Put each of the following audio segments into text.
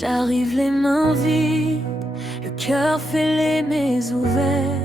J'arrive les mains vides, le cœur fêlé mais ouvert.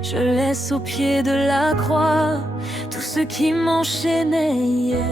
Je laisse au pied de la croix tout ce qui m'enchaînait hier.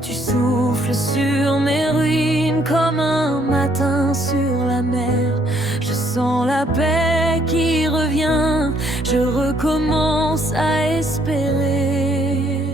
Tu souffles sur mes ruines comme un matin sur la mer. Je sens la paix qui revient, je recommence à espérer.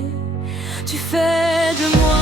Tu fais de moi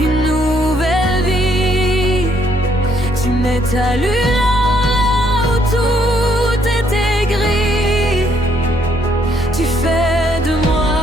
une nouvelle vie, tu mets ta lumière là où tout était gris. Tu fais de moi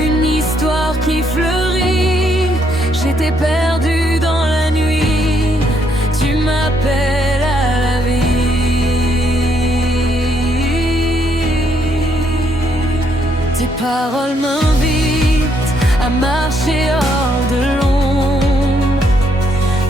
une histoire qui fleurit. J'étais perdue dans la nuit, tu m'appelles à la vie. Tes paroles m'invitent à marcher hors de l'ombre.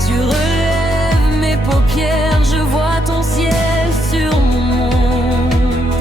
Tu relèves mes paupières, je vois ton ciel sur mon monde.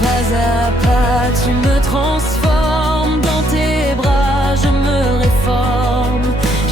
Pas à pas, tu me transformes, dans tes bras je me réforme.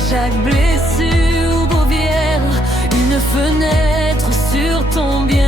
Chaque blessure devienne une fenêtre sur ton bien.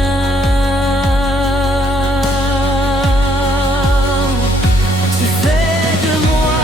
Tu fais de moi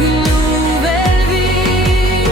une nouvelle vie,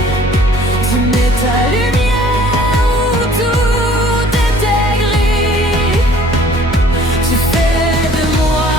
tu mets ta lumière où tout était gris. Tu fais de moi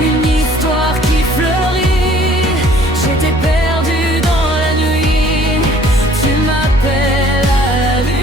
une histoire qui fleurit. J'étais perdue dans la nuit, tu m'appelles à la vie.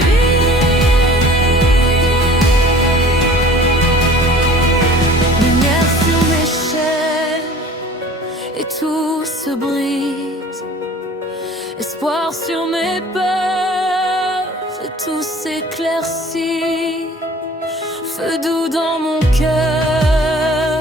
Lumière sur mes chaînes et tout se brise. Espoir sur mes peurs et tout s'éclaircit. Feu doux dans mon cœur,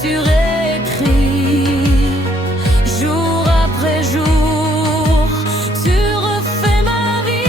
tu réécris. Jour après jour, tu refais ma vie.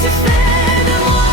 Tu fais de moi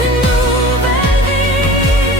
une nouvelle vie,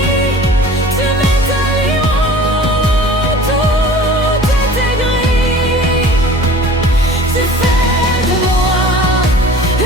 tu mets ta lumière, tout était gris. Tu fais de moi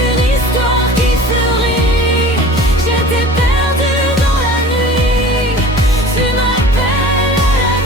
une histoire qui fleurit. J'étais perdue dans la nuit, tu m'appelles à la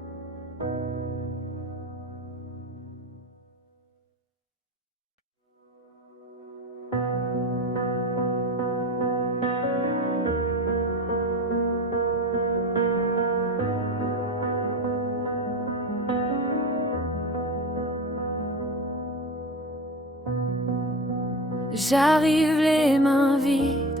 J'arrive les mains vides,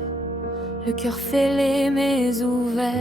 le cœur fêlé mais ouvert.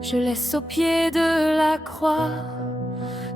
Je laisse au pied de la croix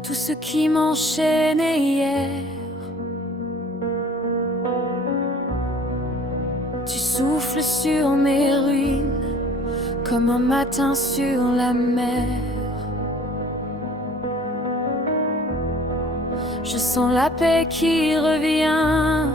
tout ce qui m'enchaînait hier. Tu souffles sur mes ruines comme un matin sur la mer. Je sens la paix qui revient,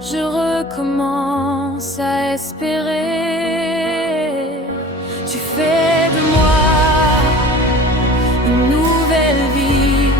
je recommence à espérer. Tu fais de moi une nouvelle vie,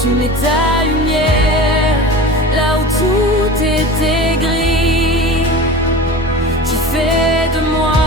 tu mets ta lumière là où tout était gris. Tu fais de moi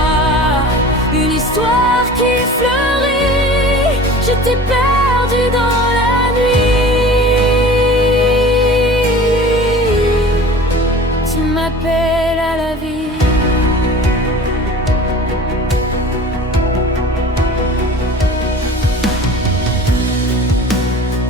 une histoire qui fleurit. J'étais perdue dans la nuit, tu m'appelles à la vie.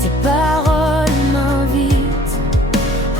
Tes paroles m'invitent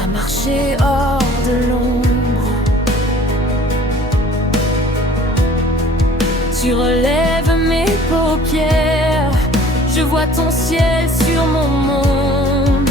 à marcher hors de l'ombre. Tu relèves mes paupières, je vois ton ciel sur mon monde.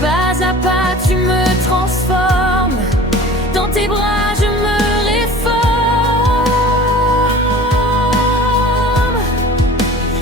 Pas à pas tu me transformes, dans tes bras je me réforme.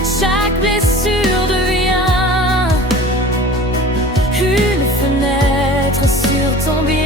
Chaque blessure devient une fenêtre sur ton bien.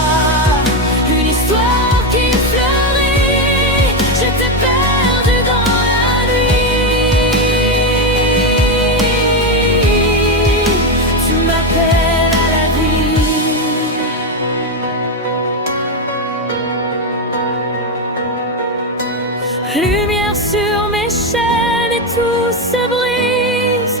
Lumière sur mes chaînes et tout se brise.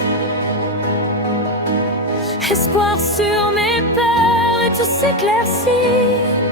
Espoir sur mes peurs et tout s'éclaircit.